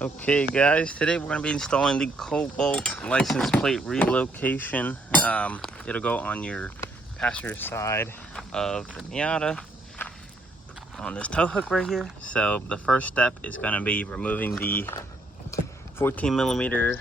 Okay guys, today we're going to be installing the Cobalt license plate relocation. It'll go on your passenger side of the Miata on this tow hook right here. So the first step is going to be removing the 14mm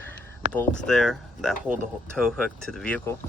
bolts there that hold the whole tow hook to the vehicle.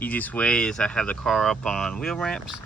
Easiest way is I have the car up on wheel ramps,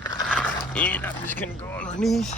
and I'm just going to go underneath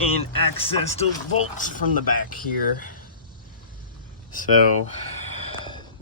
and access those bolts from the back here. So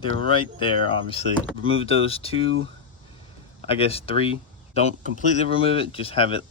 they're right there, obviously. Remove those two, I guess three. Don't completely remove it, just have it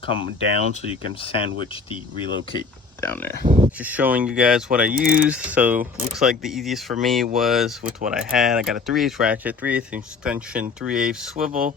come down so you can sandwich the relocate down there. Just showing you guys what I used. So looks like the easiest for me was with what I had. I got a 3/8 ratchet, 3/8 extension, 3/8 swivel,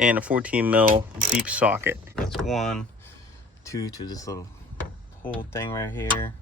and a 14mm deep socket. That's 1, 2 to this little hole thing right here,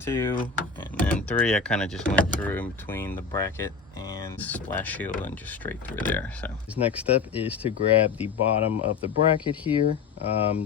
2, and then 3 I kind of just went through in between the bracket and splash shield and just straight through there. So this next step is to grab the bottom of the bracket here.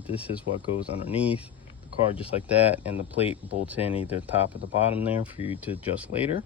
This is what goes underneath the car, just like that, and the plate bolts in either top or the bottom there for you to adjust later.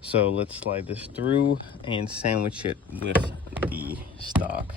So let's slide this through and sandwich it with the stock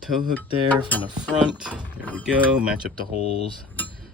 tow hook there from the front. There we go. Match up the holes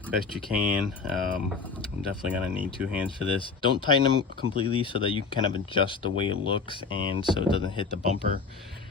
best you can. I'm definitely gonna need 2 hands for this. Don't tighten them completely so that you kind of adjust the way it looks and so it doesn't hit the bumper.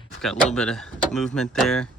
It's got a little bit of movement there.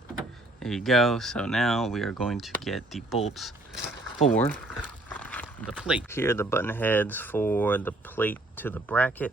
There you go. So now we are going to get the bolts for the plate. Here are the button heads for the plate to the bracket.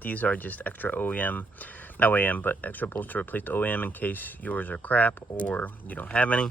These are just extra OEM, not OEM, but extra bolts to replace the OEM in case yours are crap or you don't have any.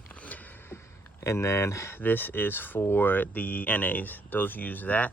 And then this is for the NAs. Those use that.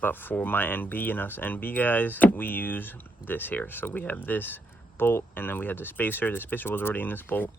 But for my NB and us NB guys, we use this here. So we have this bolt, and then we have the spacer. The spacer was already in this bolt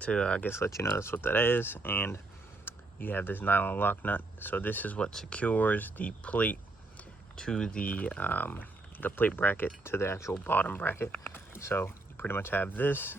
to, I guess, let you know that's what that is. And you have this nylon lock nut. So this is what secures the plate to the plate bracket to the actual bottom bracket. So you pretty much have this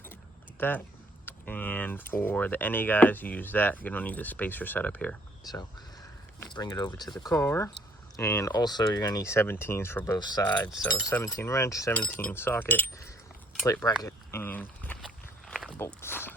like that. And for the NA guys, you use that. You don't need a spacer setup here. So bring it over to the car. And also you're gonna need 17s for both sides. So 17 wrench, 17 socket, plate bracket, and the bolts.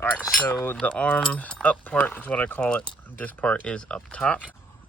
All right, so the arm up part is what I call it. This part is up top,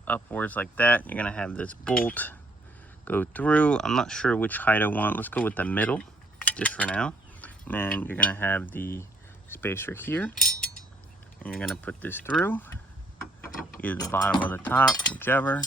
upwards like that. You're gonna have this bolt go through. I'm not sure which height I want. Let's go with the middle, just for now. And then you're gonna have the spacer here, and you're gonna put this through, either the bottom or the top, whichever.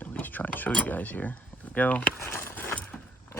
At least try and show you guys here. Here we go.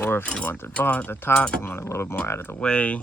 Or if you want the top, you want it a little more out of the way.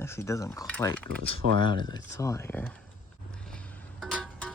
Actually doesn't quite go as far out as I thought here.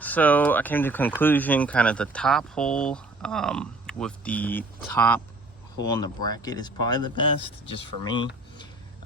So I came to the conclusion, kind of the top hole with the top hole in the bracket is probably the best, just for me.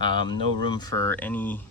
No room for any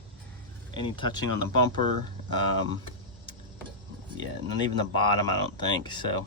touching on the bumper. Yeah, not even the bottom, I don't think. So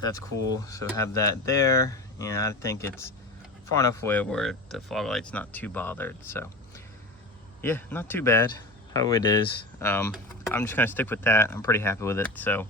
that's cool. So have that there, and I think it's far enough away where the fog light's not too bothered. So yeah, not too bad how it is. I'm just gonna stick with that. I'm pretty happy with it. So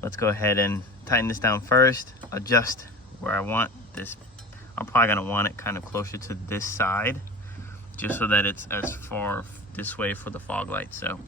let's go ahead and tighten this down first, adjust where I want this. I'm probably gonna want it kind of closer to this side, just so that it's as far this way for the fog light. So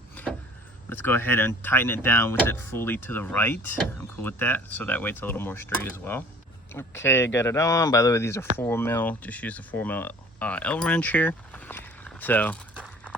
let's go ahead and tighten it down with it fully to the right. I'm cool with that, so that way it's a little more straight as well. Okay, got it on. By the way, these are 4mm. Just use the 4mm L wrench here. So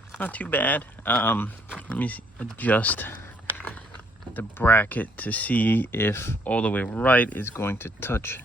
it's not too bad. Let me adjust the bracket to see if all the way right is going to touch.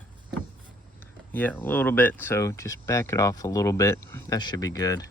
Yeah, a little bit, so just back it off a little bit. That should be good.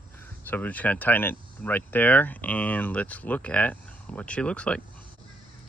So we're just gonna tighten it right there, and let's look at what she looks like.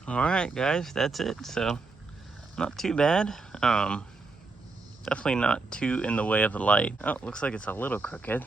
All right, guys, that's it. So not too bad. Definitely not too in the way of the light. Oh, looks like it's a little crooked.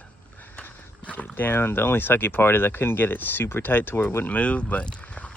Get it down. The only sucky part is I couldn't get it super tight to where it wouldn't move, but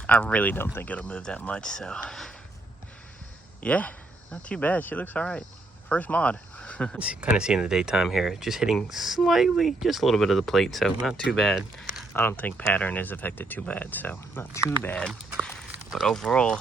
I really don't think it'll move that much. So yeah, not too bad. She looks all right. First mod. Kind of see in the daytime here, just hitting slightly, just a little bit of the plate, so not too bad. I don't think pattern is affected too bad, so not too bad. But overall,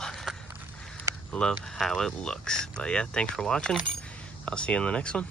love how it looks. But yeah, thanks for watching. I'll see you in the next one.